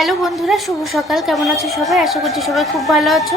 Hello বন্ধুরা, শুভ সকাল। কেমন আছো সবাই? আশা করছি সবাই খুব ভালো আছো।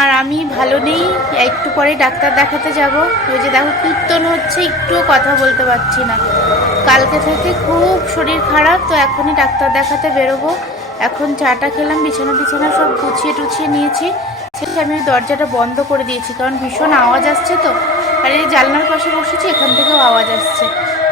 আর আমি ভালো নেই, একটু পরে ডাক্তার দেখাতে যাব। ওই যে দেখো কীর্তন হচ্ছে, একটুও কথা বলতে পারছি না। কালকে থেকে খুব শরীর খারাপ, তো এখনই ডাক্তার দেখাতে বেরোবো। এখন চাটা খেলাম, বিছানা টিছানা সব গুছিয়ে টুছিয়ে নিয়েছি। আমি দরজাটা বন্ধ করে দিয়েছি, কারণ ভীষণ আওয়াজ আসছে তো। আর এই জানলার পাশে বসেছি, এখান থেকেও আওয়াজ আসছে।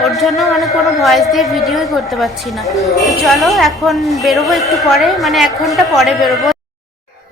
ওর জন্য কোনো ভয়েস দিয়ে ভিডিওই করতে পারছি না। তো চলো এখন বেরোবো একটু পরে, 1 ঘন্টা পরে বেরোবো।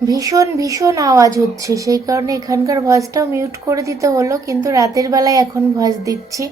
ভীষণ ভীষণ আওয়াজ হচ্ছে, সেই কারণে এখানকার ভয়েসটাও মিউট করে দিতে হলো। কিন্তু রাতের বেলায় এখন ভয়েস দিচ্ছি,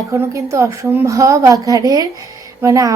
এখনও কিন্তু অসম্ভব আকারের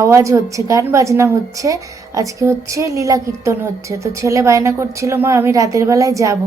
আওয়াজ হচ্ছে, গান বাজনা হচ্ছে। আজকে হচ্ছে লীলা কীর্তন হচ্ছে, তো ছেলে বায়না করছিল, মা আমি রাতের বেলায় যাব।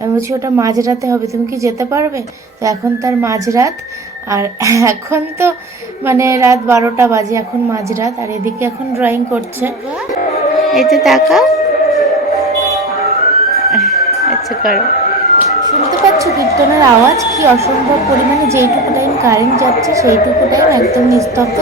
আমি বলছি ওটা মাঝরাতে হবে, তুমি কি যেতে পারবে? তো এখন তার মাঝরাত। আর এখন তো রাত 12টা বাজে, এখন মাঝরাত। আর এদিকে এখন ড্রয়িং করছে। এতে টাকা আচ্ছা করো। শুনতে পাচ্ছ কীর্তনের আওয়াজ কি অসম্ভব পরিমাণে। যেইটুকু টাইম কারেন্ট যাচ্ছে সেইটুকু টাইম একদম নিস্তব্ধ,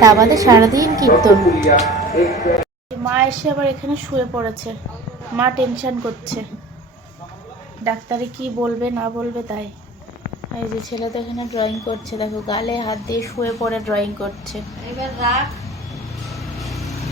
তা বাদে সারাদিন কীর্তন। মা এসে আবার এখানে শুয়ে পড়েছে, মা টেনশন করছে ডাক্তারে কি বলবে না বলবে তাই। এই যে ছেলে তো এখানে ড্রয়িং করছে, দেখো গালে হাত দিয়ে শুয়ে পড়ে ড্রয়িং করছে। এবার রাখ,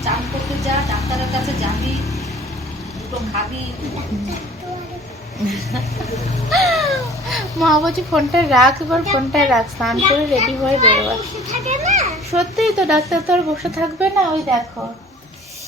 চান করতে যা, ডাক্তারের কাছে যাবি, দুটো খাবি। মা বলছি ফোনটা রাখ, এবার ফোনটা রাখ, স্নান করে রেডি হয়ে বেরোবা। সত্যিই তো, ডাক্তার তো আর বসে থাকবে না। ওই দেখো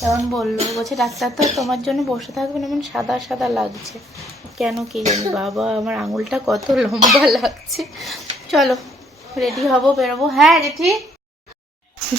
তেমন বললো, বলছে ডাক্তার তো তোমার জন্য বসে থাকবে না, এমন সাদা সাদা লাগছে কেন কি জানি। বাবা আমার আঙুলটা কত লম্বা লাগছে। চলো রেডি হবো, বেরোবো। হ্যাঁ জেঠি,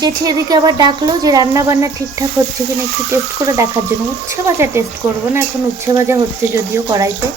জেঠি এদিকে আবার ডাকলো যে রান্না বান্না ঠিকঠাক হচ্ছে কিনা একটু টেস্ট করে দেখার জন্য। উচ্ছে ভাজা টেস্ট করবো না, এখন উচ্ছে ভাজা হচ্ছে যদিও কড়াইতে।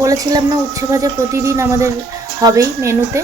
বলেছিলাম না উচ্ছে ভাজা প্রতিদিন আমাদের হবেই মেনুতে।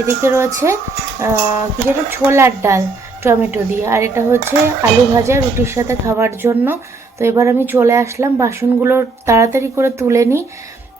এদিকে রয়েছে কী যেন ছোলার ডাল টমেটো দিয়ে, আর এটা হচ্ছে আলু ভাজা রুটির সাথে খাওয়ার জন্য। তো এবার আমি চলে আসলাম, বাসনগুলো তাড়াতাড়ি করে তুলে নিই,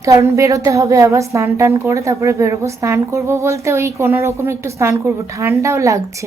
কারণ বেরোতে হবে আবার। স্নান টান করে তারপরে বেরোবো। স্নান করব বলতে ওই কোনো রকম একটু স্নান করব, ঠান্ডাও লাগছে,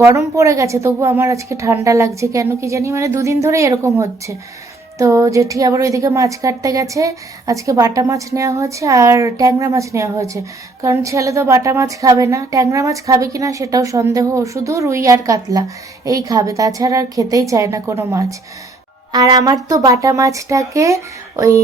গরম পড়ে গেছে তবু আমার আজকে ঠান্ডা লাগছে কেন কি জানি। 2 দিন ধরে এরকম হচ্ছে। তো জেঠি আবার ওইদিকে মাছ কাটতে গেছে। আজকে বাটা মাছ নেওয়া হয়েছে আর ট্যাংরা মাছ নেওয়া হয়েছে, কারণ ছেলে তো বাটা মাছ খাবে না। ট্যাংরা মাছ খাবে কি না সেটাও সন্দেহ, শুধু রুই আর কাতলা এই খাবে, তাছাড়া আর খেতেই চায় না কোনো মাছ। আর আমার তো বাটা মাছটাকে ওই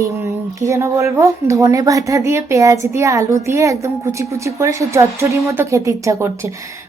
কী যেন বলবো, ধনে পাতা দিয়ে পেঁয়াজ দিয়ে আলু দিয়ে একদম কুচি কুচি করে সে চচ্চড়ির মতো খেতে ইচ্ছা করছে।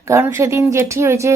কারণ সেদিন জেঠি ওই যে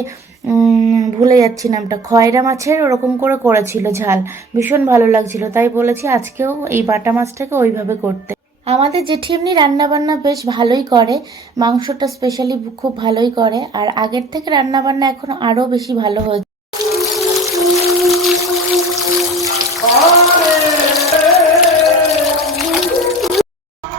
ভুলে যাচ্ছি নামটা, খয়রা মাছের ওরকম করে করেছিল ঝাল, ভীষণ ভালো লাগছিল। তাই বলেছি আজকেও এই বাটা মাছটাকে ওইভাবে করতে। আমাদের জেঠি এমনি রান্নাবান্না বেশ ভালোই করে, মাংসটা স্পেশালি খুব ভালোই করে। আর আগের থেকে রান্নাবান্না এখন আরও বেশি ভালো হয়েছে।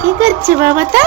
কি করছে বাবাটা?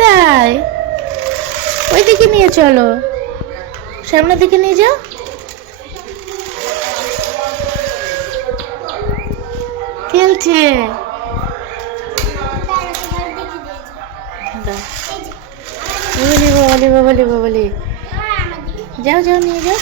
তাই ওই দিকে নিয়ে চলো, সামনের দিকে নিয়ে যাও। খেলছে, বলি বলি বলি বলি, যাও যাও নিয়ে যাও।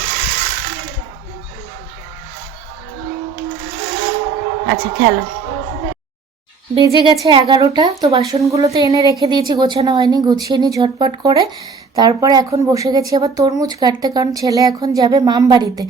আচ্ছা খেলো। বেজে গেছে 11টা, তো বাসনগুলো তো এনে রেখে দিয়েছি, গোছানো হয়নি, গুছিয়ে নিই ঝটপট করে। তারপরে এখন বসে গেছি আবার তরমুজ কাটতে, কারণ ছেলে এখন যাবে মাম বাড়িতে।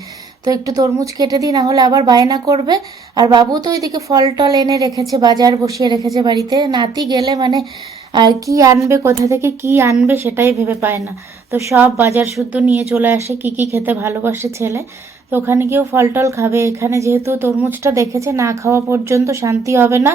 তো একটু তরমুজ কেটে দিই, না হলে আবার বায়না করবে। আর বাবু তো ওইদিকে ফল টল এনে রেখেছে, বাজার বসিয়ে রেখেছে বাড়িতে। নাতি গেলে আর কি আনবে, কোথা থেকে কি আনবে সেটাই ভেবে পায় না। তো সব বাজার শুদ্ধ নিয়ে চলে আসে, কি কি খেতে ভালোবাসে ছেলে। তো ওখানে গিয়েও ফল টল খাবে। এখানে যেহেতু তরমুজটা দেখেছে, না খাওয়া পর্যন্ত শান্তি হবে না,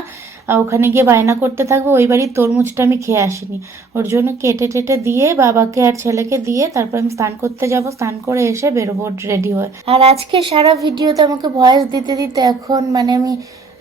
ওখানে গিয়ে বায়না করতে থাকবে ওই বাড়ির তরমুজটা আমি খেয়ে আসিনি। ওর জন্য কেটে টেটে দিয়ে বাবাকে আর ছেলেকে দিয়ে তারপর আমি স্নান করতে যাব, স্নান করে এসে বেরোবো রেডি হয়ে। আর আজকে সারা ভিডিওতে আমাকে ভয়েস দিতে দিতে এখন আমি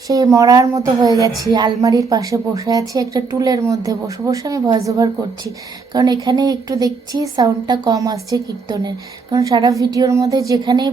সেই মরার মতো হয়ে গেছি। আলমারির পাশে বসে আছি, একটা টুলের মধ্যে বসে বসে আমি ভয়েস ওভার করছি, কারণ এখানে একটু দেখছি সাউন্ডটা কম আসছে কীর্তনের। কারণ সারা ভিডিওর মধ্যে যেখানেই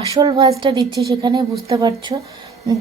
আসল ভয়েসটা দিচ্ছি সেখানেই বুঝতে পারছো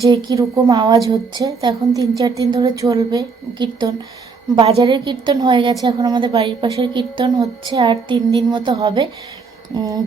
যে কীরকম আওয়াজ হচ্ছে। তো এখন 3-4 দিন ধরে চলবে কীর্তন। বাজারের কীর্তন হয়ে গেছে, এখন আমাদের বাড়ির পাশের কীর্তন হচ্ছে, আর 3 দিন মতো হবে।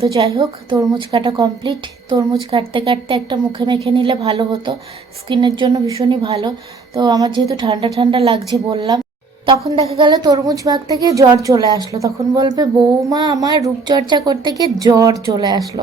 তো যাই হোক, তরমুজ কাটা কমপ্লিট। তরমুজ কাটতে কাটতে একটা মুখে মেখে নিলে ভালো হতো, স্কিনের জন্য ভীষণই ভালো। তো আমার যেহেতু ঠান্ডা ঠান্ডা লাগছে বললাম, তখন দেখা গেল তরমুজ মাখতে গিয়ে জ্বর চলে আসলো, তখন বলবে বৌমা আমার রূপচর্চা করতে গিয়ে জ্বর চলে আসলো।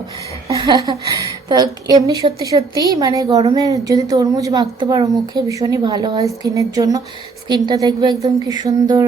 তো এমনি সত্যি সত্যি মানে গরমে যদি তরমুজ মাখতে পারো মুখে ভীষণই ভালো হয় স্কিনের জন্য। স্কিনটা দেখবে একদম কি সুন্দর,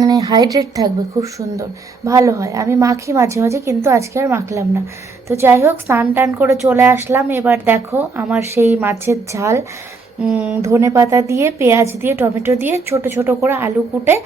মানে হাইড্রেট থাকবে, খুব সুন্দর ভালো হয়। আমি মাখি মাঝে মাঝে, কিন্তু আজকে আর মাখলাম না। তো যাই হোক, স্নান টান করে চলে আসলাম। এবার দেখো আমার সেই মাছের ঝাল, ধনে পাতা দিয়ে, পেঁয়াজ দিয়ে, টমেটো দিয়ে, ছোট ছোট করে আলু কুটে,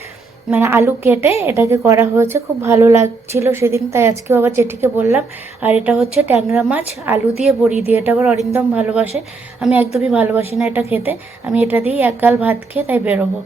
মানে আলু কেটে এটাকে করা হয়েছে। খুব ভালো লাগছিল সেদিন, তাই আজকেও আবার জেঠিকে বললাম। আর এটা হচ্ছে ট্যাংরা মাছ আলু দিয়ে বড়ি দিয়ে, এটা আবার অরিন্দম ভালোবাসে, আমি একদমই ভালোবাসি না এটা খেতে। আমি এটা দিয়েই এক গাল ভাত খেয়ে তাই বেরোবো।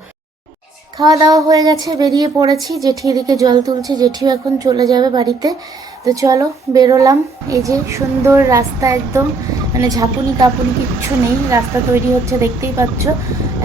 খাওয়া দাওয়া হয়ে গেছে, বেরিয়ে পড়েছি। জেঠি এদিকে জল তুলছে, জেঠিও এখন চলে যাবে বাড়িতে। তো চলো বেরোলাম। এই যে সুন্দর রাস্তা, একদম মানে ঝাঁপুনি কাপুনি কিচ্ছু নেই, রাস্তা তৈরি হচ্ছে দেখতেই পাচ্ছ।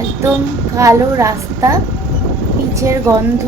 একদম কালো রাস্তা, পিচের গন্ধ,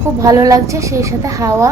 খুব ভালো লাগছে। সেই সাথে হাওয়া,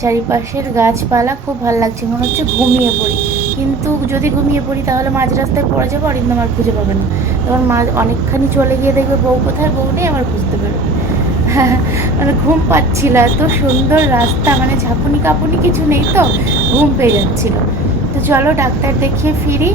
চারিপাশের গাছপালা, খুব ভালো লাগছে। মনে হচ্ছে ঘুমিয়ে পড়ি, কিন্তু যদি ঘুমিয়ে পড়ি তাহলে মাঝ রাস্তায় পড়ে যাবো, অরিন্দম আর খুঁজে পাবে না। তখন মা অনেকখানি চলে গিয়ে দেখবে বউ কোথায়, বউ নেই, আমার খুঁজতে বেরোবে। মানে ঘুম পাচ্ছিল, এত সুন্দর রাস্তা, মানে ঝাঁপুনি কাপুনি কিছু নেই, তো ঘুম পেয়ে যাচ্ছিল। তো চলো ডাক্তার দেখিয়ে ফিরি।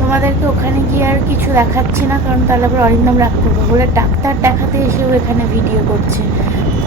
তোমাদেরকে ওখানে গিয়ে আর কিছু দেখাচ্ছি না, কারণ তাহলে আবার অরিন্দম রাগ করবো বলে ডাক্তার দেখাতে এসেও এখানে ভিডিও করছে।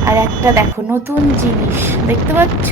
আর একটা দেখো নতুন জিনিস দেখতে পাচ্ছ,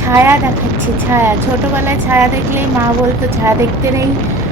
ছায়া দেখাচ্ছে। ছায়া, ছোটোবেলায় ছায়া দেখলেই মা বলতো ছায়া দেখতে নেই,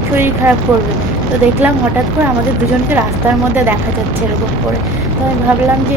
শরীর খারাপ করবে। তো দেখলাম হঠাৎ করে আমাদের দুজনকে রাস্তার মধ্যে দেখা যাচ্ছে এরকম করে। তো আমি ভাবলাম যে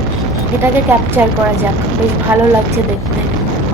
এটাকে ক্যাপচার করা যাক, বেশ ভালো লাগছে দেখতে।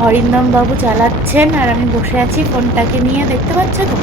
অরিন্দম বাবু চালাচ্ছেন আর আমি বসে আছি ফোনটাকে নিয়ে, দেখতে পাচ্ছ তো,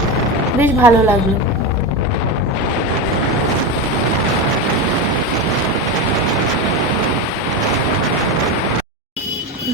বেশ ভালো লাগলো।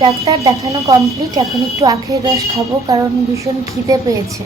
ডাক্তার দেখানো কমপ্লিট, এখন একটু আখের রস খাবো, কারণ ভীষণ খিদে পেয়েছে।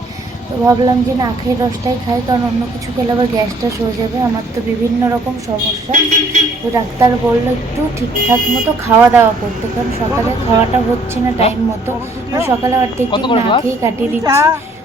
তো ভাবলাম যে না, আখের রসটাই খাই, কারণ অন্য কিছু খেলে আবার গ্যাস ট্যাস হয়ে যাবে, আমার তো বিভিন্ন রকম সমস্যা। তো ডাক্তার বললো একটু ঠিকঠাক মতো খাওয়া দাওয়া করতে, কারণ সকালে খাওয়াটা হচ্ছে না টাইম মতো। সকালে অর্ধেক দিন না খেয়েই কাটিয়ে দিচ্ছি।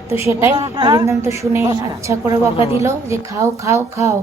তো সেটাই অরিন্দম তো শুনে আচ্ছা করে বকা দিল যে খাও খাও খাও।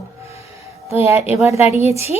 তো এবার দাঁড়িয়েছি,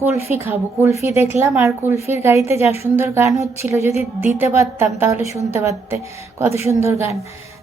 কুলফি খাবো। কুলফি দেখলাম, আর কুলফির গাড়িতে যা সুন্দর গান হচ্ছিল, যদি দিতে পারতাম তাহলে শুনতে পারতে, কত সুন্দর গান।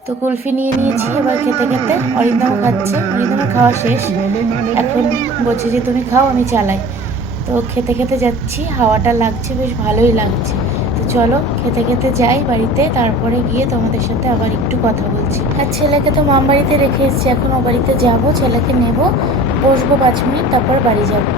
তো কুলফি নিয়ে নিয়েছি, এবার খেতে খেতে অরিন্দম খাচ্ছে। অরিন্দমের খাওয়া শেষ, এখন বলছে যে তুমি খাও আমি চালাই। তো খেতে খেতে যাচ্ছি, হাওয়াটা লাগছে, বেশ ভালোই লাগছে। তো চলো খেতে খেতে যাই বাড়িতে, তারপরে গিয়ে তোমাদের সাথে আবার একটু কথা বলছি। আর ছেলেকে তো মাম বাড়িতে রেখে এসেছি, এখন ও বাড়িতে যাবো, ছেলেকে নেব, বসবো 5 মিনিট, তারপর বাড়ি যাবো।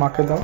মাকে দাও।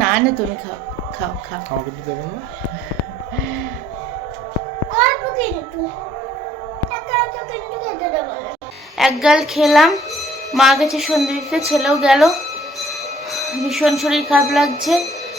না না, তুমি খাও, খাও খাও। আমাকে দিতে দেবে না? এক গাল খেলাম, মা গেছে সন্ধে দিতে, ছেলেও গেল। ভীষণ শরীর খারাপ লাগছে,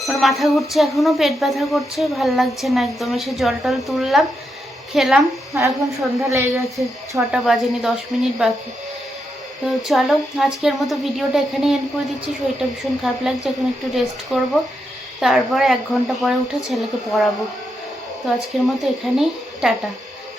ওর মাথা ঘুরছে, এখনও পেট ব্যথা করছে, ভাল লাগছে না একদম। এসে জল টল তুললাম, খেলাম, আর এখন সন্ধ্যা লেগে গেছে, 6টা বাজেনি, 10 মিনিট বাকি। তো চলো আজকের মতো ভিডিওটা এখানেই এন্ড করে দিচ্ছি। শরীরটা ভীষণ খারাপ লাগছে, এখন একটু রেস্ট করব, তারপরে 1 ঘন্টা পরে উঠে ছেলেকে পড়াবো। তো আজকের মতো এখানেই, টাটা।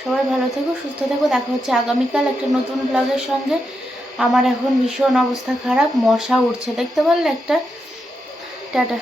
সবাই ভালো থেকো, সুস্থ থেকো, দেখা হচ্ছে আগামীকাল একটা নতুন ব্লগের সঙ্গে। আমার এখন ভীষণ অবস্থা খারাপ, মশা উঠছে, দেখতে পারলে একটা। টাটা।